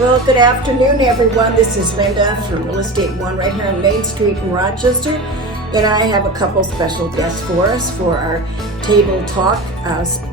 Well, good afternoon, everyone. This is Linda from Real Estate One right here on Main Street in Rochester. And I have a couple special guests for us for our Table Talk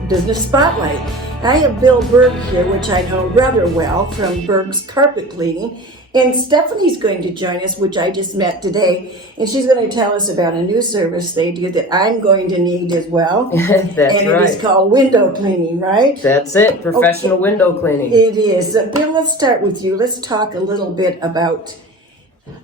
Business Spotlight. I have Bill Burg here, which I know rather well from Burgs Carpet Cleaning. And Stephanie's going to join us, which I just met today. And she's going to tell us about a new service they do that I'm going to need as well. That's and right. It is called window cleaning, right? That's it, professional window cleaning. It is. Bill, let's start with you. Let's talk a little bit about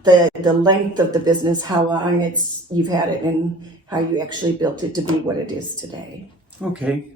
the length of the business, how long you've had it, and how you actually built it to be what it is today. Okay.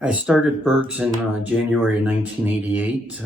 I started Burgs in January of 1988.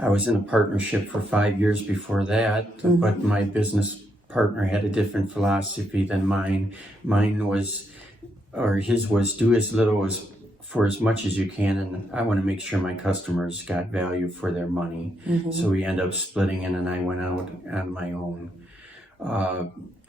I was in a partnership for 5 years before that, but my business partner had a different philosophy than mine. His was do as little as for as much as you can, and I want to make sure my customers got value for their money. So we end up splitting it, and I went out on my own.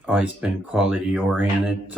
Always been quality oriented.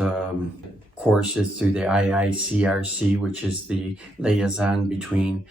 Courses through the IICRC, which is the liaison between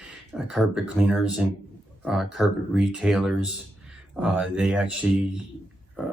carpet cleaners and carpet retailers. They actually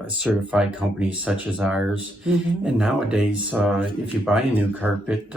certify companies such as ours. And nowadays, if you buy a new carpet,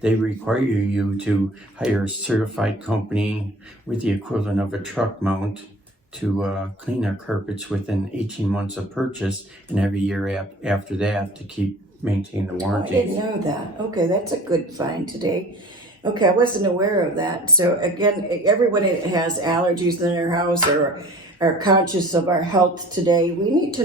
they require you to hire a certified company with the equivalent of a truck mount to clean their carpets within 18 months of purchase, and every year after that to maintain the warranty. I didn't know that. Okay, that's a good find today. Okay, I wasn't aware of that. So again, everyone that has allergies in their house or are conscious of our health today, we need to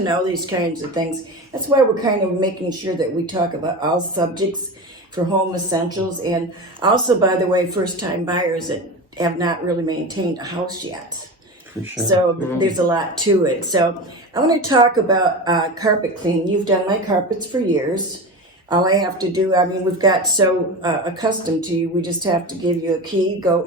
know these kinds of things. That's why we're kind of making sure that we talk about all subjects for home essentials, and also, by the way, first-time buyers that have not really maintained a house yet. For sure. So there's a lot to it. So I want to talk about carpet cleaning. You've done my carpets for years. All I have to do, we've got so accustomed to you, we just have to give you a key, go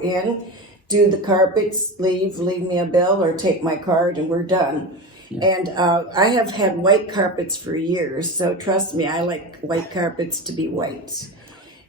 in, do the carpets, leave me a bill or take my card, and we're done. Yeah. And I have had white carpets for years, so trust me, I like white carpets to be white.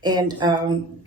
And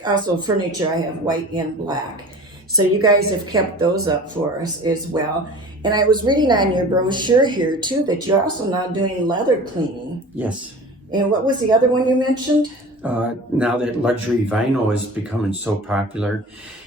also furniture, I have white and black. So you guys have kept those up for us as well. And I was reading on your brochure here too that you're also now doing leather cleaning. Yes. And what was the other one you mentioned? Now that luxury vinyl is becoming so popular,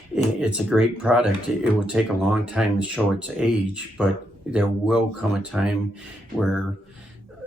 it's a great product. It will take a long time to show its age, but there will come a time where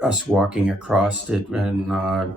us walking across it and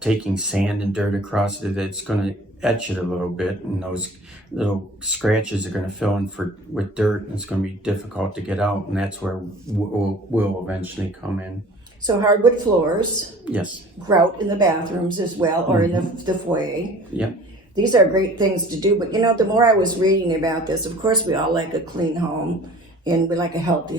taking sand and dirt across it, it's going to etch it a little bit, and those little scratches are going to fill in with dirt, and it's going to be difficult to get out, and that's where we'll eventually come in. So hardwood floors. Yes. Grout in the bathrooms as well, or in the foyer. Yep. These are great things to do, but the more I was reading about this, of course we all like a clean home, and we like a healthy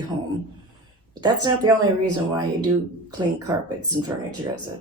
home. But that's not the only reason why you do clean carpets and furniture, is it?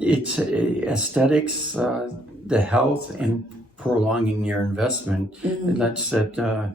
It's aesthetics, the health, and prolonging your investment. And that's that.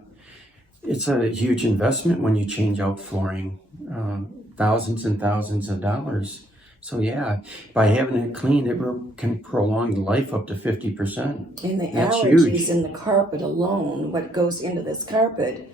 It's a huge investment when you change out flooring, thousands and thousands of dollars. So yeah, by having it clean, it can prolong the life up to 50%. And the that's allergies huge. in the carpet alone, what goes into this carpet,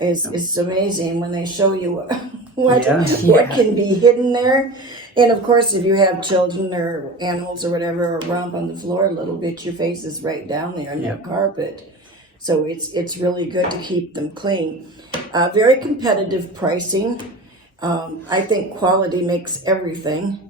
is amazing when they show you what can be hidden there. And of course, if you have children or animals or whatever, or romp on the floor a little bit, your face is right down there on that carpet. So it's really good to keep them clean. Very competitive pricing. I think quality makes everything.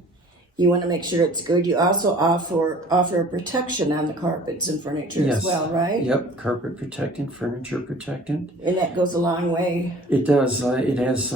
You want to make sure it's good. You also offer protection on the carpets and furniture as well, right? Yep, carpet protectant, furniture protectant. And that goes a long way. It does. It has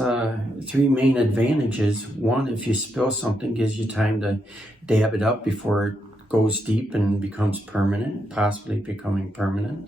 three main advantages. One, if you spill something, gives you time to dab it up before it goes deep and becomes permanent, possibly becoming permanent.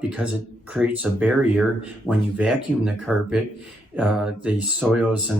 Because it creates a barrier when you vacuum the carpet, the soils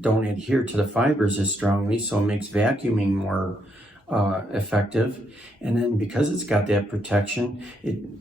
don't adhere to the fibers as strongly, so it makes vacuuming more effective. And then because it's got that protection,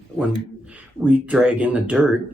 when we drag in the dirt,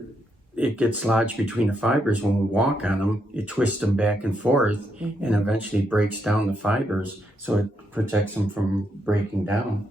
it gets lodged between the fibers. When we walk on them, it twists them back and forth and eventually breaks down the fibers, so it protects them from breaking down.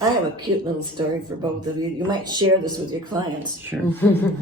I have a cute little story for both of you. You might share this with your clients. Sure.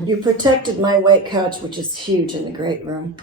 You protected my white couch, which is huge in the great room.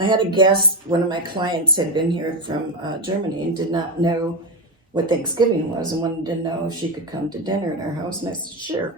I had a guest, one of my clients had been here from Germany and did not know what Thanksgiving was and wanted to know if she could come to dinner at our house, and I said, sure.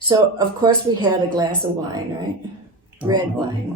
So, of course, we had a glass of wine, right? Red wine.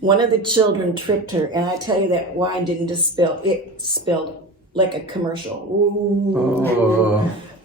One of the children tricked her, and I tell you, that wine didn't just spill, it spilled like a commercial.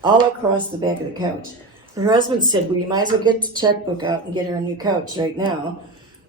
All across the back of the couch. Her husband said, well, you might as well get the checkbook out and get her a new couch right now.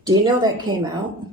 Do you know that came out?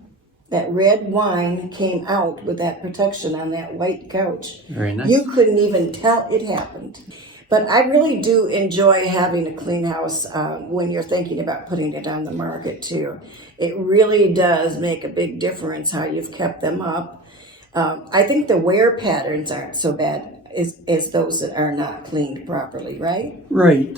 That red wine came out with that protection on that white couch. Very nice. You couldn't even tell it happened. But I really do enjoy having a clean house when you're thinking about putting it on the market too. It really does make a big difference how you've kept them up. I think the wear patterns aren't so bad as those that are not cleaned properly, right? Right.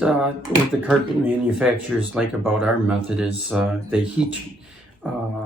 What the carpet manufacturers like about our method is they heat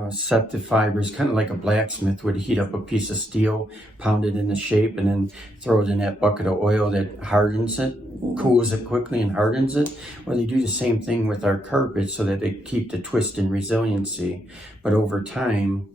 set the fibers, kind of like a blacksmith would heat up a piece of steel, pound it into shape, and then throw it in that bucket of oil that hardens it, cools it quickly and hardens it. Well, they do the same thing with our carpets so that they keep the twist and resiliency. But over time,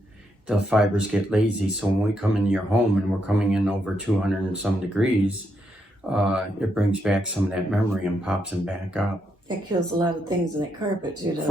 the fibers get lazy. So when we come into your home and we're coming in over 200 and some degrees, it brings back some of that memory and pops them back up. That kills a lot of things in that carpet too, doesn't it?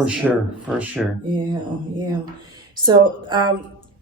For sure. Yeah. So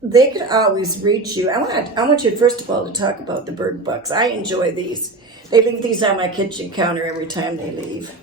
they could always reach you. I want you first of all to talk about the Burg Bucks. I enjoy these. They leave these on my kitchen counter every time they leave.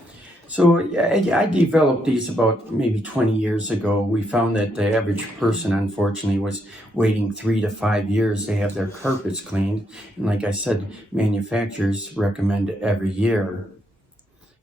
So I developed these about maybe 20 years ago. We found that the average person, unfortunately, was waiting 3 to 5 years to have their carpets cleaned. And like I said, manufacturers recommend every year.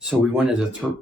So we wanted to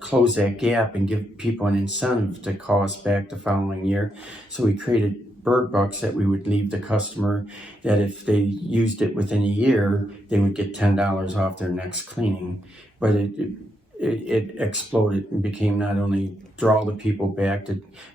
close that gap and give people an incentive to call us back the following year. So we created Burg Bucks that we would leave the customer that if they used it within a year, they would get $10 off their next cleaning. But it exploded and became not only draw the people back,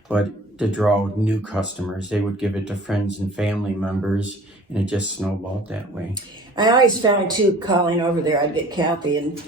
but to draw new customers. They would give it to friends and family members, and it just snowballed that way. I always found too, calling over there, I'd get Kathy, and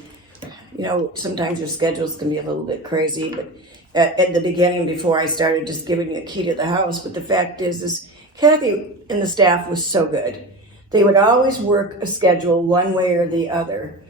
sometimes your schedules can be a little bit crazy, but at the beginning, before I started just giving you the key to the house, but the fact is Kathy and the staff was so good. They would always work a schedule one way or the other.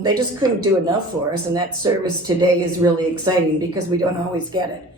They just couldn't do enough for us, and that service today is really exciting because we don't always get it.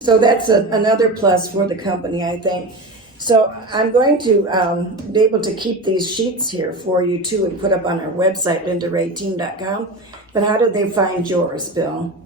So that's another plus for the company, I think. So I'm going to be able to keep these sheets here for you too and put up on our website, 𝙱𝚜𝚗𝚜𝚜. But how do they find yours, Bill?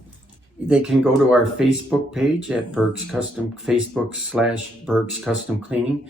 They can go to our Facebook page at Burgs Custom, Facebook/Burgs Custom Cleaning.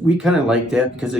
We kind of like that because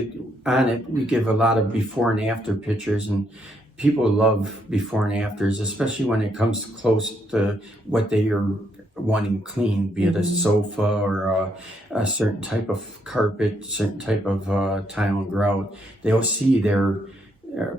on it we give a lot of before and after pictures, and people love before and afters, especially when it comes close to what they are wanting clean, be it a sofa or a certain type of carpet, certain type of tile and grout. They'll see their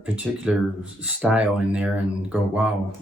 particular style in there and go, wow,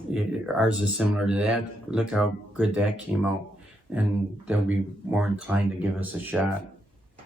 ours is similar to that. Look how good that came out. And they'll be more inclined to give us a shot.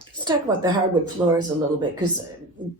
Let's talk about the hardwood floors a little bit, because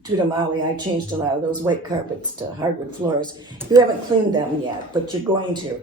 due to Maui, I changed a lot of those white carpets to hardwood floors. You haven't cleaned them yet, but you're going to.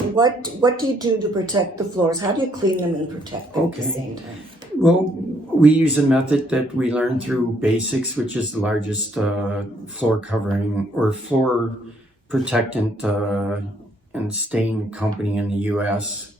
What do you do to protect the floors? How do you clean them and protect them at the same time? Well, we use a method that we learned through Basics, which is the largest floor covering or floor protectant and stain company in the U.S.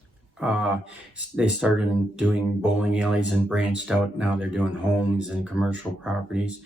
They started doing bowling alleys and branched out. Now they're doing homes and commercial properties.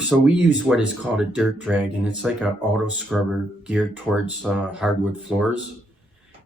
So we use what is called a dirt drag, and it's like an auto scrubber geared towards hardwood floors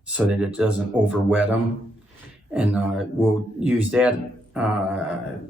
so that it doesn't over wet them. And we'll use that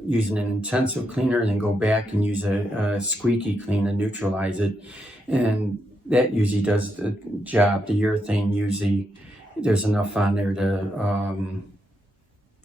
using an intensive cleaner, and then go back and use a squeaky clean to neutralize it. And that usually does the job. The urethane usually, there's enough on there to,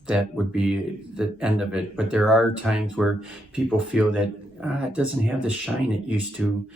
that would be the end of it. But there are times where people feel that it doesn't have the shine it used to.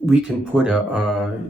we can put a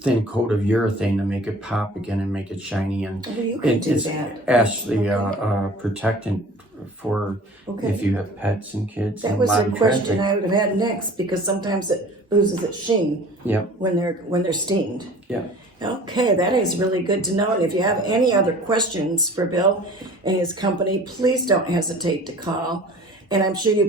thin coat of urethane to make it pop again and make it shiny, and You can do it's that. actually a protectant for if you have pets and kids. That and was a lot the of question traffic. I would have had next, because sometimes it loses its sheen Yep. when they're steamed. Yeah. Okay, that is really good to know. And if you have any other questions for Bill and his company, please don't hesitate to call. And I'm sure you've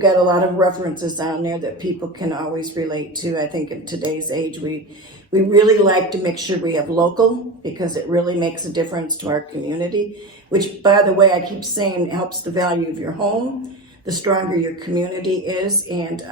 got a lot of references on there that people can always relate to. I think in today's age, we really like to make sure we have local, because it really makes a difference to our community, which, by the way, I keep saying helps the value of your home. The stronger your community is, and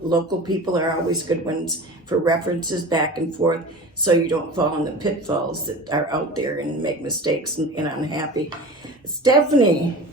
local people are always good ones for references back and forth, so you don't fall in the pitfalls that are out there and make mistakes and unhappy. Stephanie,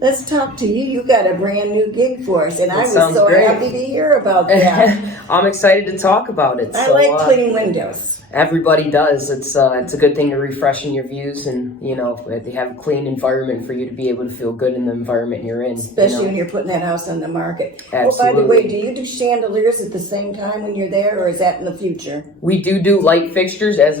let's talk to you. You got a brand new gig for us, and I was so great. happy to hear about that. I'm excited to talk about it. I like clean windows. Everybody does. It's a good thing to refreshen your views, and they have a clean environment for you to be able to feel good in the environment you're in. Especially when you're putting that house on the market. Absolutely. Oh, by the way, do you do chandeliers at the same time when you're there, or is that in the future? We do light fixtures as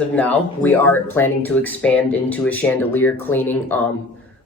of now. We are planning to expand into a chandelier cleaning.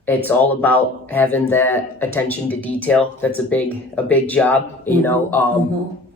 It's all about having that attention to detail. That's a big job.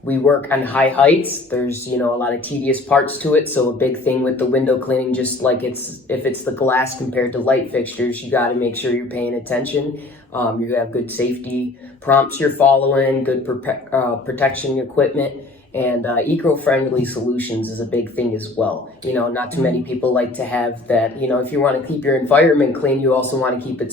We work on high heights. There's a lot of tedious parts to it. So a big thing with the window cleaning, just like if it's the glass compared to light fixtures, you got to make sure you're paying attention. You have good safety prompts you're following, good protection equipment. And eco-friendly solutions is a big thing as well. Not too many people like to have that. If you want to keep your environment clean, you also want to keep it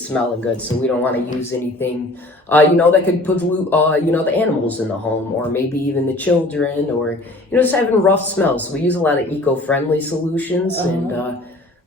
smelling good. So we don't want to use anything, that could pollute, the animals in the home, or maybe even the children, or, just having rough smells. So we use a lot of eco-friendly solutions, and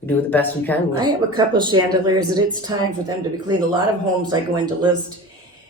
we do the best we can with. I have a couple chandeliers that it's time for them to be cleaned. A lot of homes I go in to list,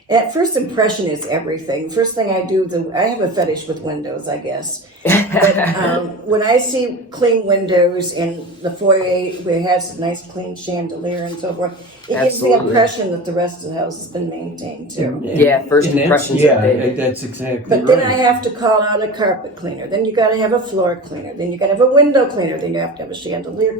at first impression is everything. First thing I do, I have a fetish with windows, I guess. But when I see clean windows in the foyer where it has a nice clean chandelier and so forth, it gives the impression that the rest of the house has been maintained too. Yeah, first impressions are big. That's exactly But then I have to call out a carpet cleaner. Then you got to have a floor cleaner. Then you got to have a window cleaner. Then you have to have a chandelier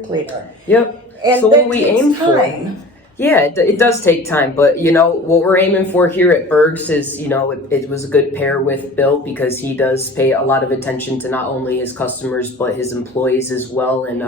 cleaner. Yep. And so that what we takes aim time. for. Yeah, it does take time, but what we're aiming for here at Burgs is, it was a good pair with Bill, because he does pay a lot of attention to not only his customers but his employees as well, and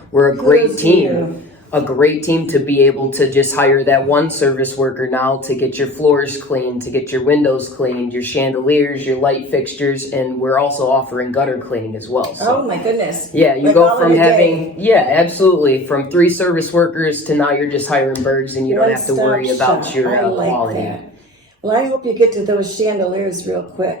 we're a great team. A great team to be able to just hire that one service worker now to get your floors cleaned, to get your windows cleaned, your chandeliers, your light fixtures, and we're also offering gutter cleaning as well. So, Oh my goodness. yeah, you Like go all from in a having, day. yeah, absolutely, from 3 service workers to now you're just hiring Burgs, and you don't have to worry One-stop about shop. your I like quality. that. Well, I hope you get to those chandeliers real quick.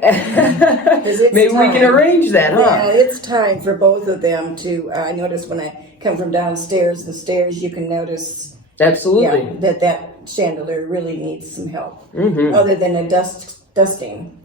'Cause it's Maybe we time. can arrange that, huh? Yeah, it's time for both of them to. I notice when I come from downstairs, the stairs, you can notice Absolutely. that chandelier really needs some help, other than a dusting.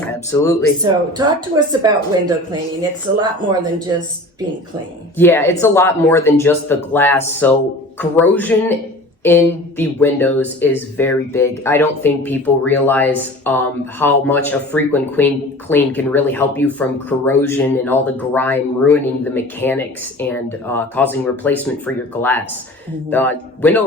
Absolutely. So talk to us about window cleaning. It's a lot more than just being clean. Yeah, it's a lot more than just the glass. So corrosion in the windows is very big. I don't think people realize how much a frequent clean can really help you from corrosion and all the grime ruining the mechanics and causing replacement for your glass. The window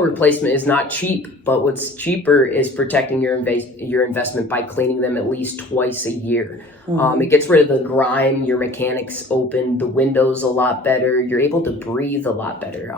replacement is not cheap, but what's cheaper is protecting your investment by cleaning them at least twice a year. It gets rid of the grime, your mechanics open the windows a lot better, you're able to breathe a lot better.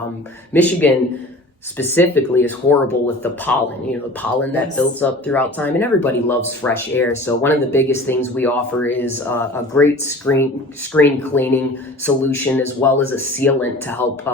Michigan specifically is horrible with the pollen, the pollen that builds up throughout time, and everybody loves fresh air. So one of the biggest things we offer is a great screen cleaning solution, as well as a sealant to help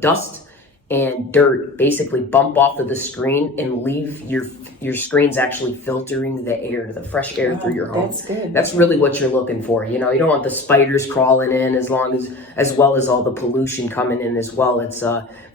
dust and dirt basically bump off of the screen and leave your screens actually filtering the fresh air through your home. That's good. That's really what you're looking for. You don't want the spiders crawling in, as well as all the pollution coming in as well. It's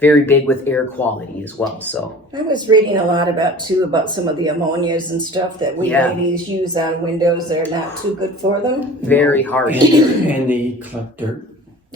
very big with air quality as well. So I was reading a lot about some of the ammonias and stuff that we ladies use on windows that are not too good for them. very harsh. and they collect dirt.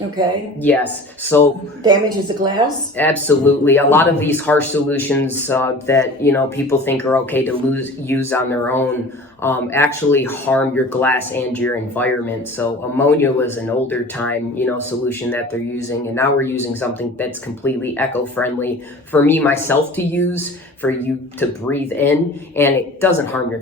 Okay. Yes. So Damages the glass? absolutely. A lot of these harsh solutions that people think are okay to use on their own actually harm your glass and your environment. So ammonia was an older time, solution that they're using, and now we're using something that's completely eco-friendly for me myself to use, for you to breathe in, and it doesn't harm your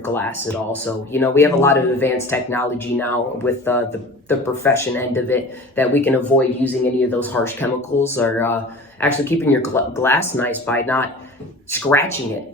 glass at all. So we have a lot of advanced technology now with the profession end of it, that we can avoid using any of those harsh chemicals, or actually keeping your glass nice by not scratching it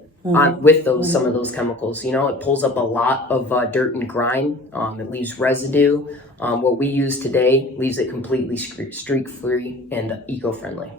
with some of those chemicals. It pulls up a lot of dirt and grime. It leaves residue. What we use today leaves it completely streak free and eco-friendly.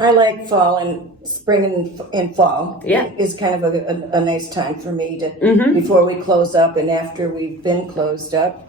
I like fall and spring and fall. Yeah. Is kind of a nice time for me to before we close up and after we've been closed up.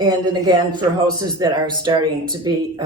And then again, for houses that are starting to be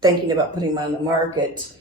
thinking about putting them on the market,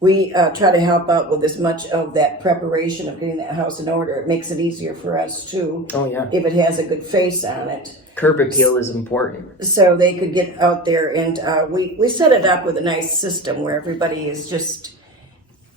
we try to help out with as much of that preparation of getting that house in order. It makes it easier for us too. Oh yeah. If it has a good face on it. Curb appeal is important. So they could get out there, and we set it up with a nice system where everybody is just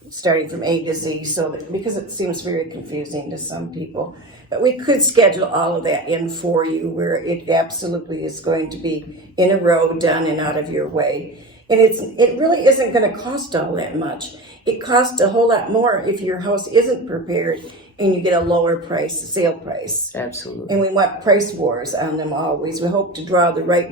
starting from A to Z, so that, because it seems very confusing to some people. But we could schedule all of that in for you, where it absolutely is going to be in a row, done and out of your way. And it really isn't going to cost all that much. It costs a whole lot more if your house isn't prepared and you get a lower sale price. Absolutely. And we want price wars on them always. We hope to draw the right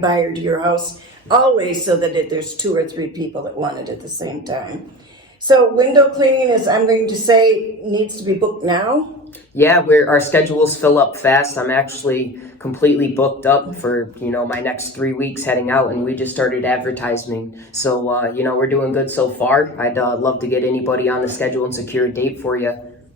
buyer to your house always, so that there's 2 or 3 people that want it at the same time. So window cleaning, is, I'm going to say, needs to be booked now. Yeah, our schedules fill up fast. I'm actually completely booked up for, my next 3 weeks heading out, and we just started advertising. So, we're doing good so far. I'd love to get anybody on the schedule and secure a date for you.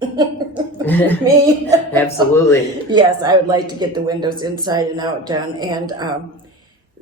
Me? Absolutely. Yes, I would like to get the windows inside and out done, and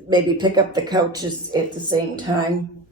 maybe pick up the couches at the same time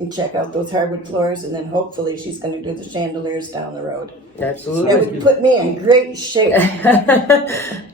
and check out those hardwood floors, and then hopefully she's going to do the chandeliers down the road. Absolutely. It would put me in great shape.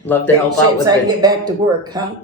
Love to help out with so I can it. get back to work, huh?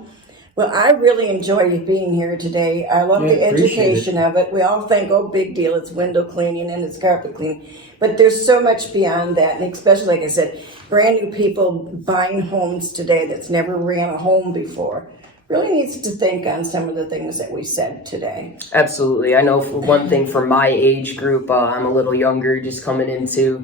Well, I really enjoy you being here today. I love the education of it. We all think, oh, big deal, it's window cleaning and it's carpet cleaning. But there's so much beyond that, and especially, like I said, brand new people buying homes today that's never ran a home before really needs to think on some of the things that we said today. Absolutely. I know for one thing, for my age group, I'm a little younger, just coming into,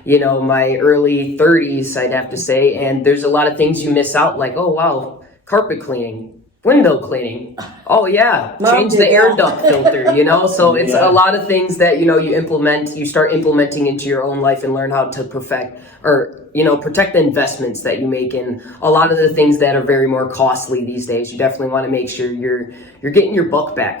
my early 30s, I'd have to say. And there's a lot of things you miss out, like, oh, wow, carpet cleaning, window cleaning. Oh, yeah, change the air duct filter, So it's a lot of things that, you start implementing into your own life and learn how to perfect or, protect the investments that you make in a lot of the things that are very more costly these days. You definitely want to make sure you're getting your buck back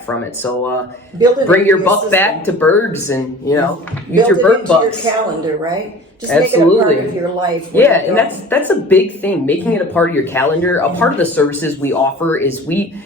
from it. So bring your buck back to Burgs and, use your Burg bucks. Your calendar, right? Just Absolutely. make it a part of your life. Yeah, and that's a big thing, making it a part of your calendar. A part of the services we offer is we're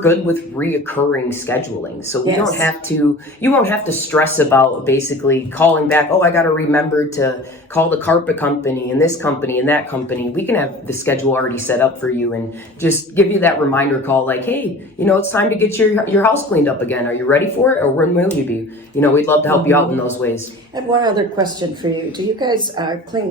good with reoccurring scheduling. So you won't have to stress about basically calling back, oh, I got to remember to call the carpet company and this company and that company. We can have the schedule already set up for you and just give you that reminder call like, hey, it's time to get your house cleaned up again. Are you ready for it? Or when will you be? We'd love to help you out in those ways. I have one other question for you. Do you guys clean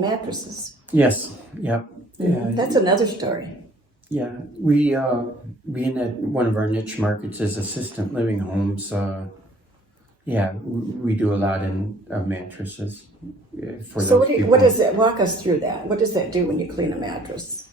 mattresses? Yes. Yep. Yeah. That's another story. Yeah. We being that one of our niche markets is assistant living homes. We do a lot in mattresses for So those people. what does that? Walk us through that. What does that do when you clean a mattress?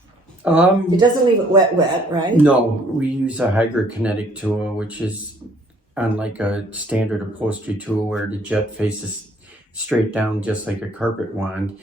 It doesn't leave it wet, right? No, we use a hydrokinetic tool, which is unlike a standard upholstery tool where the jet faces straight down just like a carpet wand.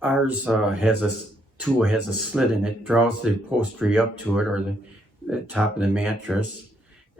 Ours has a slit in it, draws the upholstery up to it, or the top of the mattress,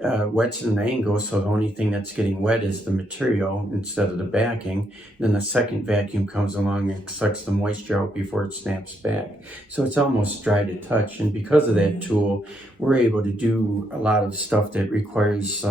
wets an angle, so the only thing that's getting wet is the material instead of the backing. Then the second vacuum comes along and sucks the moisture out before it snaps back. So it's almost dry to touch, and because of that tool, we're able to do a lot of stuff that requires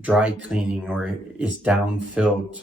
dry cleaning or is down-filled,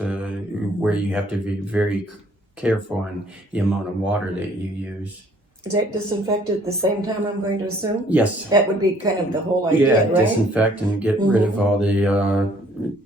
where you have to be very careful on the amount of water that you use. Is that disinfected at the same time, I'm going to assume? Yes. That would be kind of the whole idea, right? Disinfect and get rid of all the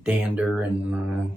dander and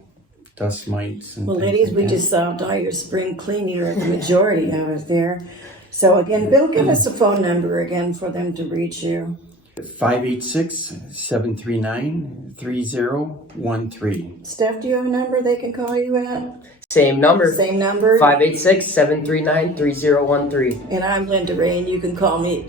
dust mites. And Well, things ladies, like we that. just solved all your spring cleaning, or the majority of it there. So again, Bill, give us a phone number again for them to reach you. 586-739-3013. Steph, do you have a number they can call you at? Same number. Same number. 586-739-3013. And I'm Linda Rea, and you can call me at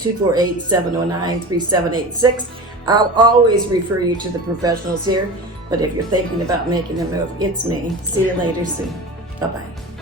248-709-3786. I'll always refer you to the professionals here, but if you're thinking about making a move, it's me. See you later soon. Bye-bye.